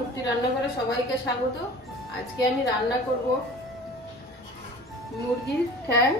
মুক্তি রান্নাঘরে সবাইকে স্বাগত। আজকে আমি রান্না করব মুরগির ঠ্যাং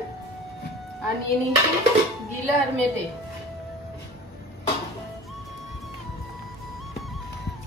আর নিয়ে নিয়েছি গিলা আর মেটে।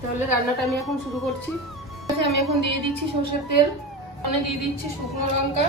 তাহলে রান্নাটা আমি এখন শুরু করছি। আমি এখন দিয়ে দিচ্ছি সরষের তেল, ওখানে দিয়ে দিচ্ছি শুকনো লঙ্কা,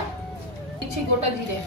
দিচ্ছি গোটা জিরে,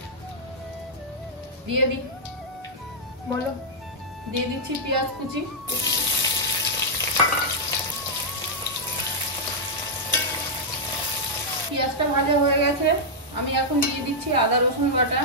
দিয়ে দিচ্ছি পেঁয়াজ কুচি, পেঁয়াজটা ভাজা হয়ে গেছে। আমি এখন দিয়ে দিচ্ছি আদা রসুন বাটা।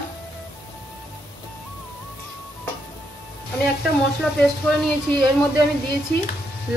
আমি একটা মশলা পেস্ট করে নিয়েছি, এর মধ্যে আমি দিয়েছি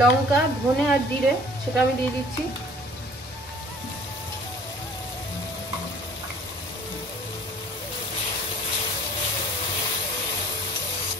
লঙ্কা, ধনে আর জিরে, সেটা আমি দিয়ে দিচ্ছি।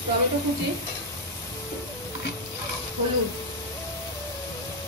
টমেটো কুচি, হলুদ,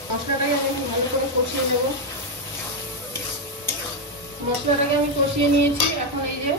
মশলাটাকে আমি ভালো করে কষিয়ে নেব। মশলাটাকে আমি কষিয়ে নিয়েছি, এখন এই যে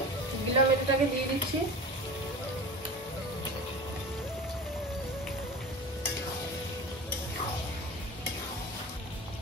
গিলা মেটেটাকে দিয়ে দিচ্ছি।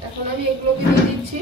এখন আমি এগুলোকে দিয়ে দিচ্ছি।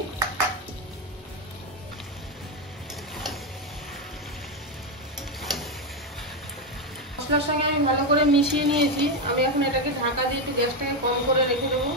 মশলার সঙ্গে আমি ভালো করে মিশিয়ে নিয়েছি। আমি এখন এটাকে ঢাকা দিয়ে একটু গ্যাসটাকে কম করে রেখে দেবো।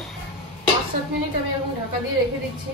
5-7 মিনিট আমি এরকম ঢাকা দিয়ে রেখে দিচ্ছি।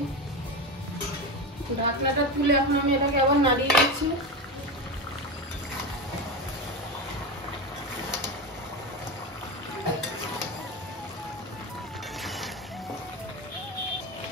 ঢাকনাটা তুলে এখন আমি এটাকে আবার নাড়িয়ে দিচ্ছি।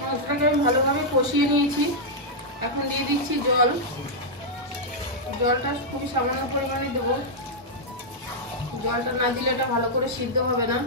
মশলাটাকে আমি ভালোভাবে কষিয়ে নিয়েছি। এখন দিয়ে দিচ্ছি জল। জলটা খুবই সামান্য পরিমাণে দেবো, জলটা না দিলে এটা ভালো করে সিদ্ধ হবে না।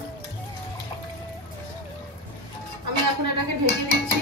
আমি এখন এটাকে ঢেকে দিচ্ছি,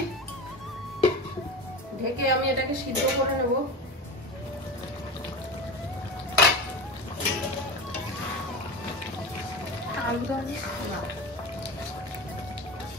ঢেকে আমি এটাকে সিদ্ধ করে নেব।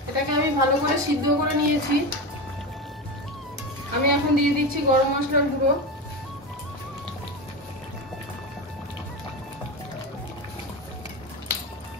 এটাকে আমি ভালো করে সিদ্ধ করে নিয়েছি। আমি এখন দিয়ে দিচ্ছি গরম মশলার গুঁড়ো।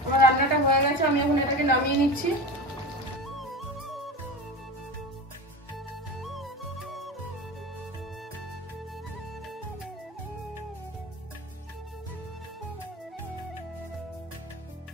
আমার রান্নাটা হয়ে গেছে, আমি এখন এটাকে নামিয়ে নিচ্ছি।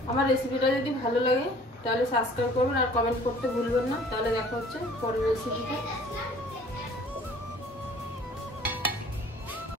আমার রেসিপিটা যদি ভালো লাগে তাহলে সাবস্ক্রাইব করবেন আর কমেন্ট করতে ভুলবেন না। তাহলে দেখা হচ্ছে পরের রেসিপিতে।